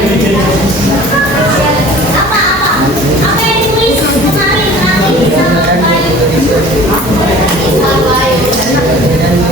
Apa yang ditulis kemarin nanti sama Bayu?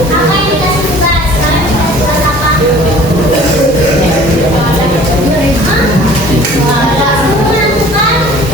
Apa yang dikasih tugas? Tugas apa?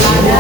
Ada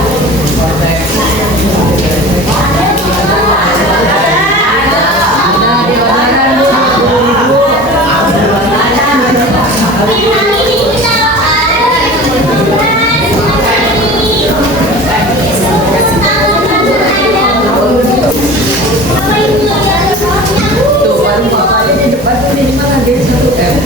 semua bukan?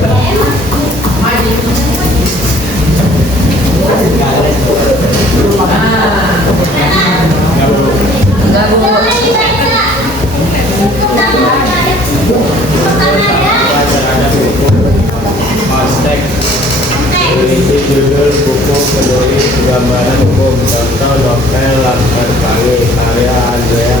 Judul buku penulis gambaran umum, contoh novel Laskar Pelangi karya Andrea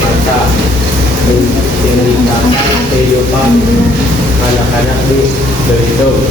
Mata, menceritakan kehidupan anak-anak di Belitung.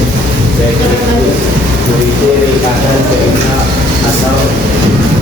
Berisi ringkasan cerita atau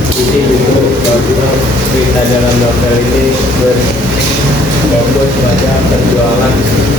isi buku. Contoh cerita dalam novel ini berfokus pada perjuangan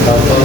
tokoh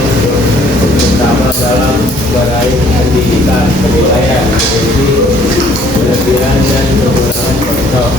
utama dalam meraih pendidikan, penilaian, memiliki kelebihan dan kekurangan contoh.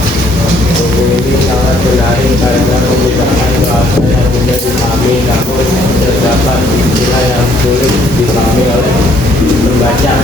Buku ini sangat menarik karena menggunakan bahasa yang mudah dipahami, namun terdapat istilah yang sulit dipahami oleh pembaca.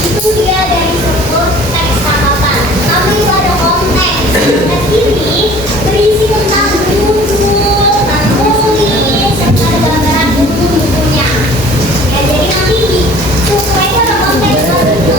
Itu dia dari buku teks tangkapan. Lalu itu ada konteks. Teks ini berisi tentang judul, penulis, serta gambaran bukunya. Ya, jadi nanti di buku itu ada konteks.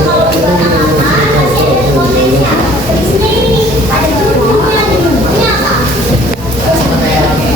Kalau buat apa? Pasti ada konteksnya. Berisinya ini ada judulnya, bukunya apa?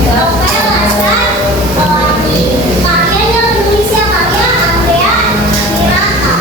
Novel Laskar Pelangi. Karyanya penulisnya karya Andrea Mirata.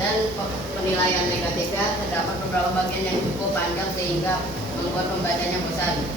Dan penilaian negatifnya terdapat beberapa bagian yang cukup panjang sehingga membuat pembacanya bosan.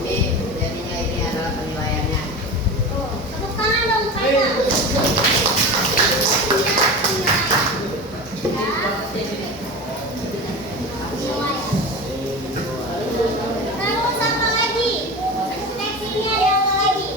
Jadi jadinya ini adalah penilaiannya. Tepuk tangan dong saya. Terus apa lagi? Teks ini ada apa lagi?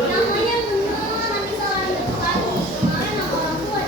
Namanya bener, nanti salah bentuk lagi. Kemarin nama orang tua.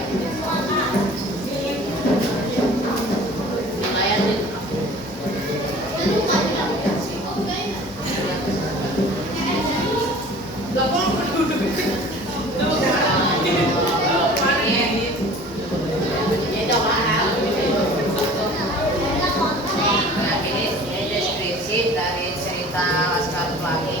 Penilaiannya ini deskripsi dari cerita Laskar Pelangi.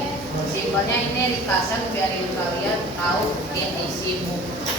Simpelnya ini ringkasan biarin kalian tahu isi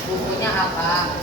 bukunya apa.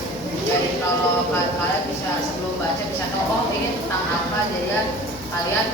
Jadi kalau kalian bisa sebelum baca bisa tahu oh ini tentang apa, jadi kalian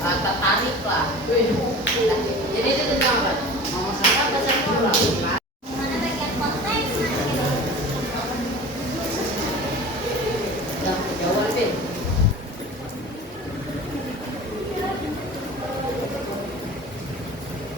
tertarik lah. Nah, jadi itu tentang apa? Ngomong apa bahasa orang? Mana bagian konteks? Jawab deh.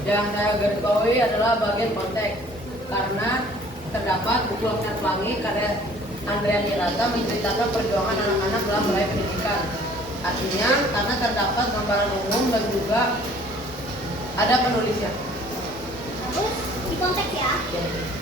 Yang saya garis bawahi adalah bagian konteks karena terdapat buku Laskar Pelangi karya Andrea Nirata menceritakan perjuangan anak-anak dalam meraih pendidikan. Artinya karena terdapat gambaran umum dan juga ada penulisnya. Terus di konteks ya.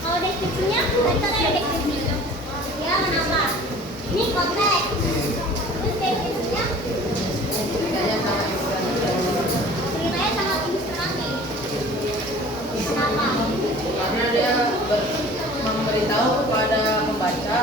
Kalau deskripsinya, tadi kan ada deskripsi. Ya kenapa? Ini konteks. Terus deskripsinya Ceritanya sangat inspiratif ceritanya sangat inspiratif. Kenapa? karena dia memberitahu kepada pembaca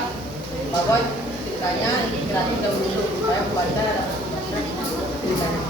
bahwa ceritanya inspiratif dan lucu supaya pembaca dapat membaca ceritanya.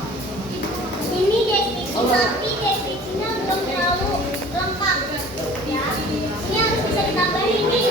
Ini deskripsi tapi deskripsinya belum terlalu lengkap. Ya. Ini harus bisa ditambahin ini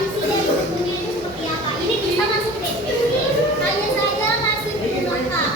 isi dari bukunya itu seperti apa. Ini bisa masuk deskripsi. Hanya saja masih belum lengkap.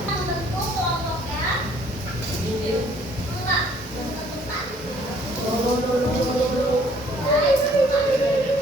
Bentuk kelompoknya. Enggak. Bentuk.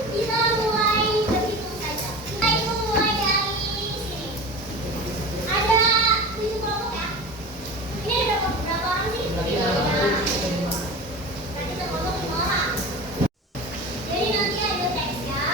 Kita mulai berhitung saja. Kita itu mulai dari sini. Ada 7 kelompok ya. Ini ada berapa orang sih? Iya. Nanti terkelompok 5 orang. Jadi nanti ada teksnya.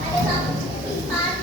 Ada satu tulisan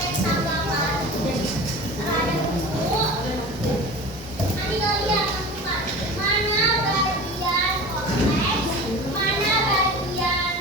teks tanggapan. Ada buku. Nanti kalian tentukan mana bagian konteks, mana bagian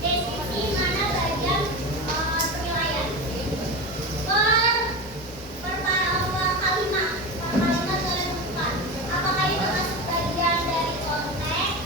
deskripsi, mana bagian penilaian. Per kalimat kalian tentukan. Apakah itu masuk bagian dari konteks,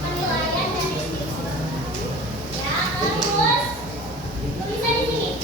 penilaian dan deskripsi? Ya, terus tulisan di sini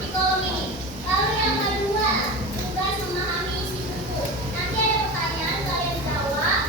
di kolom ini. Lalu yang kedua, tugas memahami isi buku. Nanti ada pertanyaan, kalian jawab.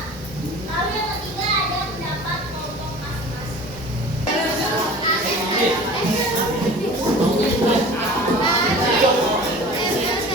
Lalu yang ketiga ada pendapat kelompok masing-masing.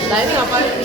Nah ini ngapain?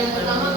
Yang pertama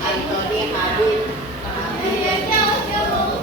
Anthony Habib.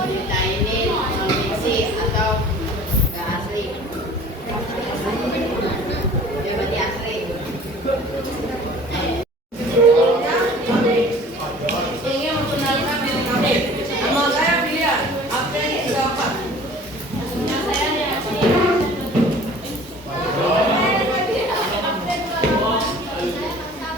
Berita ini fiksi atau nggak asli? Ya berarti asli. Ingin membenarkan diri kami. Nama saya Bilian. Apa yang didapat?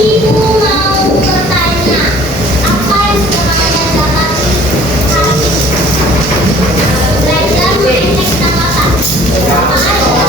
Ibu mau bertanya, apa yang sebenarnya dapat hari? Belajar main teks apa? Apa aja?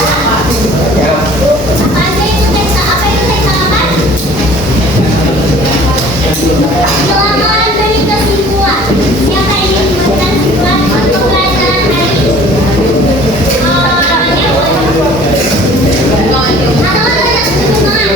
Apa aja itu teks? Apa itu teks apa? Silakan beri kesimpulan. Siapa yang ingin memberikan kesimpulan untuk pelajaran hari ini? Atau ada kesimpulan?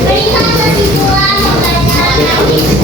Berikan kesimpulan pembelajaran hari ini.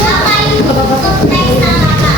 Apa itu teks apa?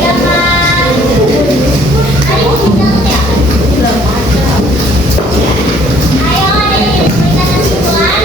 Siapa? Ayo kita ya. Ayo ada yang berikan kesimpulan.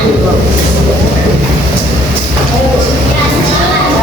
Ya, silakan.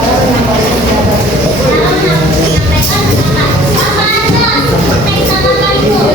Sekarang aku menyampaikan apa aja teks apa itu?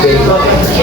Terima kasih.